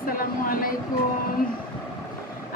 আসসালামু আলাইকুম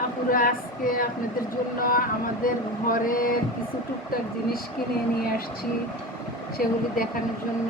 আপুরা। আজকে আপনাদের জন্য আমাদের ঘরের কিছু টুকটাক জিনিস কিনে নিয়ে আসছি, সেগুলি দেখানোর জন্য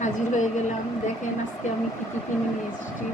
হাজির হয়ে গেলাম। দেখেন আজকে আমি কী কী কিনে নিয়ে এসেছি।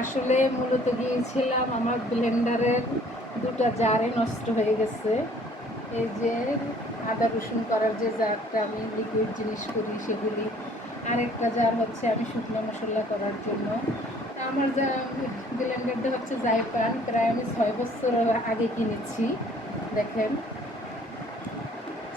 আসলে মূলত গিয়েছিলাম, আমার ব্লেন্ডারের দুটা জারে নষ্ট হয়ে গেছে। এই যে আদা রসুন করার যে জারটা আমি লিকুইড জিনিস করি সেগুলি, আরেকটা জার হচ্ছে আমি শুকনো মশলা করার জন্য। আমার যা ব্লেন্ডারটা হচ্ছে জাইপান, প্রায় আমি 6 বছর আগে কিনেছি। দেখেন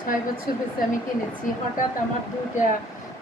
6 বছর হয়েছে আমি কিনেছি। হঠাৎ আমার দুটা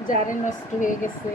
জারে নষ্ট হয়ে গেছে।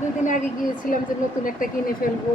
2 দিন আগে গিয়েছিলাম যে নতুন একটা কিনে ফেলবো।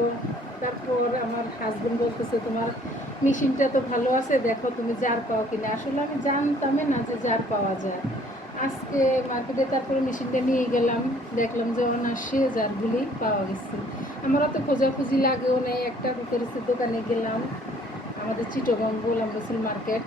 তারপর আমার হাজবেন্ড বলতেছে তোমার মেশিনটা তো ভালো আছে, দেখো তুমি জার পাও কিনা। আসলে আমি জানতামই না যে জার পাওয়া যায়। আজকে মার্কেটে তারপরে মেশিনটা নিয়ে গেলাম, দেখলাম যে অনায়াসে জারগুলি পাওয়া গেছে। আমার অত খোঁজাখুঁজি লাগেও নেই। একটা কুকারিসের দোকানে গেলাম, আমাদের চিটগং গোলাম রসুল মার্কেট,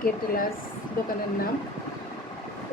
কে টেলার্স দোকানের নাম।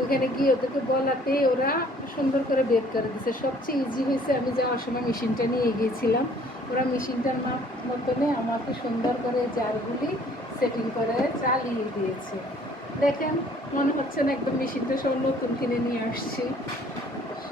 ওখানে গিয়ে ওদেরকে বলাতে ওরা সুন্দর করে বের করে দিছে। সবচেয়ে ইজি হয়েছে, আমি যাওয়ার সময় মেশিনটা নিয়ে গিয়েছিলাম, ওরা মেশিনটার মতনে আমাকে সুন্দর করে জারগুলি সেটিং করে চালিয়ে দিয়েছে। দেখেন মনে হচ্ছে না একদম মেশিনটা সব নতুন কিনে নিয়ে আসছি।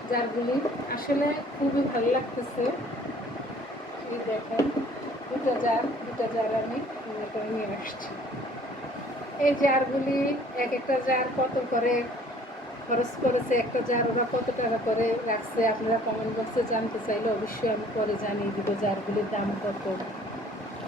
জারগুলি আসলে খুবই ভালো লাগতেছে। এই দেখেন দুটো জার আমি করে নিয়ে আসছি। এই জারগুলি এক একটা জার কত করে খরচ করেছে, একটা জার ওরা কত টাকা করে রাখছে, আপনারা কমেন্ট বক্সে জানতে চাইলে অবশ্যই আমি পরে জানিয়ে দিব জারগুলির দাম কত।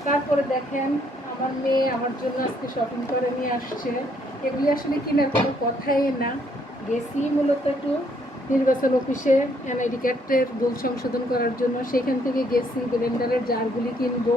তারপরে দেখেন আমার মেয়ে আমার জন্য আজকে শপিং করে নিয়ে আসছে। এগুলি আসলে কেনার কোনো কথাই না। গেছি মূলত একটু নির্বাচন অফিসে এনআইডি কার্ডের ভুল সংশোধন করার জন্য, সেখান থেকে গেছি ব্লেন্ডারের জারগুলি কিনবো।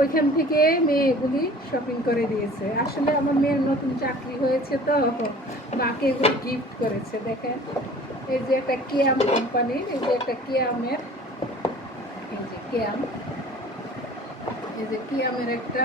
ওইখান থেকে মেয়ে এগুলি শপিং করে দিয়েছে। আসলে আমার মেয়ের নতুন চাকরি হয়েছে তো মাকে এগুলি গিফট করেছে। দেখেন এই যে একটা কেয়াম কোম্পানির, এই যে একটা কেয়ামের, এই যে কেয়াম, এই যে কিয়ামের একটা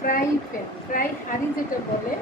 ফ্রাই প্যান, ফ্রাই হাঁড়ি যেটা বলে,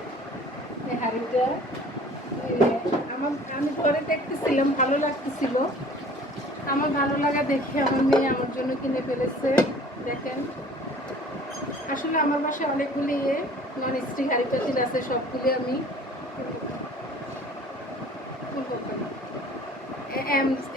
এই হাঁড়িটা আমি ঘরে দেখতেছিলাম, ভালো লাগতেছিল। আমার ভালো লাগা দেখে আমার মেয়ে আমার জন্য কিনে ফেলেছে। দেখেন আসলে আমার বাসায় অনেকগুলি নন স্টিক হাঁড়ি পাতিল আছে, সবগুলি আমি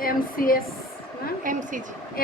এমসিএস না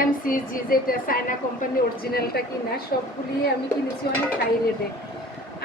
এমসিজি যেটা চায়না কোম্পানি অরিজিনালটা কিনা, সবগুলি আমি কিনেছি অনেক হাই রেটে।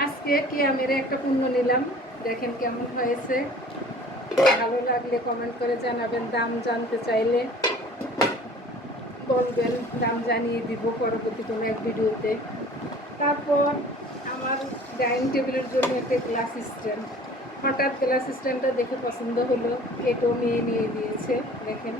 আজকে কিয়ামের একটা পণ্য নিলাম, দেখেন কেমন হয়েছে। ভালো লাগলে কমেন্ট করে জানাবেন, দাম জানতে চাইলে বলবেন, দাম জানিয়ে দিব পরবর্তী কোনো এক ভিডিওতে। তারপর আমার ডাইনিং টেবিলের জন্য একটা গ্লাস স্ট্যান্ড, হঠাৎ গ্লাস স্ট্যান্ডটা দেখে পছন্দ হলো, এটাও মেয়ে নিয়ে দিয়েছে। দেখেন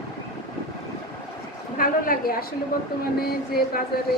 ভালো লাগে আসলে। বর্তমানে যে বাজারে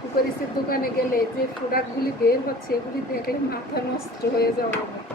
কুকারিসের দোকানে গেলে যে প্রোডাক্টগুলি বের হচ্ছে, এগুলি দেখলে মাথা নষ্ট হয়ে যাওয়ার মতো।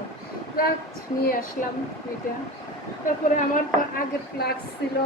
যাক নিয়ে আসলাম এটা। তারপরে আমার আগের ফ্লাক্স ছিল,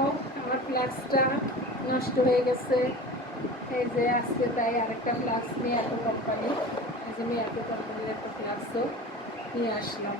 আমার ফ্লাক্সটা নষ্ট হয়ে গেছে। এই যে আজকে তাই আরেকটা ফ্লাক্স নিয়ে এত কোম্পানি, এই যে এত কোম্পানির একটা ফ্লাক্সও নিয়ে আসলাম।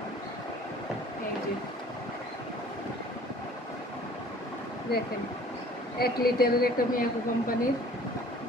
এই যে দেখেন 1 লিটারের একটা মিয়াকো কোম্পানির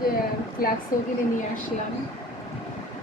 যে ফ্লাক্সও কিনে নিয়ে আসলাম।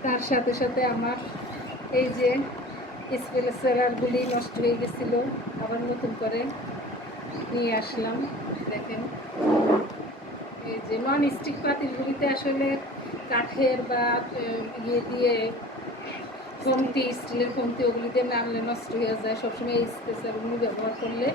তার সাথে সাথে আমার এই যে স্পেশালারগুলি নষ্ট হয়ে গেছিলো, আবার নতুন করে নিয়ে আসলাম। দেখেন এই যে নন স্টিক পাতিলগুলিতে আসলে কাঠের বা ইয়ে দিয়ে কমতি, স্টিলের কমতি, ওগুলিতে নামলে নষ্ট হয়ে যায়। সবসময় এই স্পেশালগুলি ব্যবহার করলে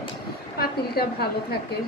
পাতিলটা ভালো থাকে।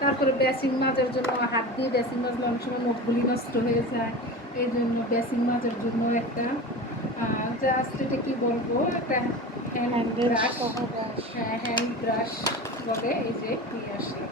তারপরে বেসিন মাজার জন্য হাত দিয়ে বেসিন মাজলে অনেক সময় নখগুলি নষ্ট হয়ে যায়, এই জন্য বেসিন মাজার জন্য একটা জাস্ট এটা কী বলবো, একটা হ্যান্ড ব্রাশ, হ্যাঁ হ্যান্ড ব্রাশ বলে, এই যে নিয়ে আসলাম।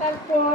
তারপর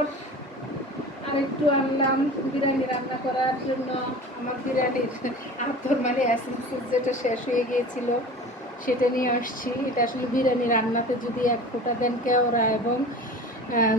আরেকটু আনলাম বিরিয়ানি রান্না করার জন্য। আমার বিরিয়ানির আতর মানে অ্যাসেন্সেস যেটা শেষ হয়ে গিয়েছিল, সেটা নিয়ে আসছি। এটা আসলে বিরিয়ানি রান্নাতে যদি 1 ফোঁটা দেন কেওড়া এবং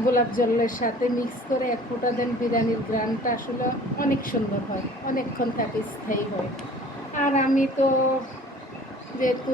গোলাপ জলের সাথে মিক্স করে 1 ফোঁটা দেন, বিরিয়ানির গ্রানটা আসলে অনেক সুন্দর হয়, অনেকক্ষণ থাকে, স্থায়ী হয়। আর আমি তো যেহেতু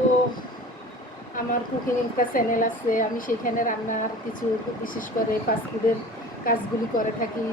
আমার কুকিং একটা চ্যানেল আছে, আমি সেখানে রান্নার কিছু বিশেষ করে ফাস্টফুডের কাজগুলি করে থাকি।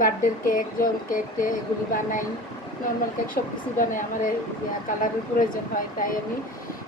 বার্থডের কেক, জল কেক এগুলি বানাই, নর্মাল কেক সব কিছু বানাই। আমার কালারের প্রয়োজন হয়, তাই আমি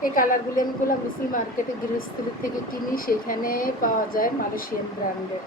এই কালারগুলি আমি গোলাম রসুল মার্কেটে গৃহস্থলীর থেকে কিনি, সেখানে পাওয়া যায় মালয়েশিয়ান ব্র্যান্ডের।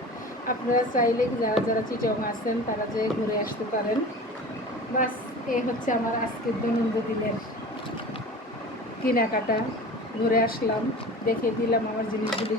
আপনারা চাইলে যারা যারা চিটং আছেন তারা যে ঘুরে আসতে পারেন। বাস এই হচ্ছে আমার আজকের দৈনন্দিনের কেনাকাটা। ঘুরে আসলাম, দেখে দিলাম আমার জিনিসগুলি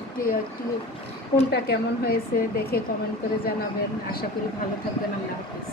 কোনটা কেমন হয়েছে, দেখে কমেন্ট করে জানাবেন। আশা করি ভালো থাকবেন। আল্লাহ হাফেজ।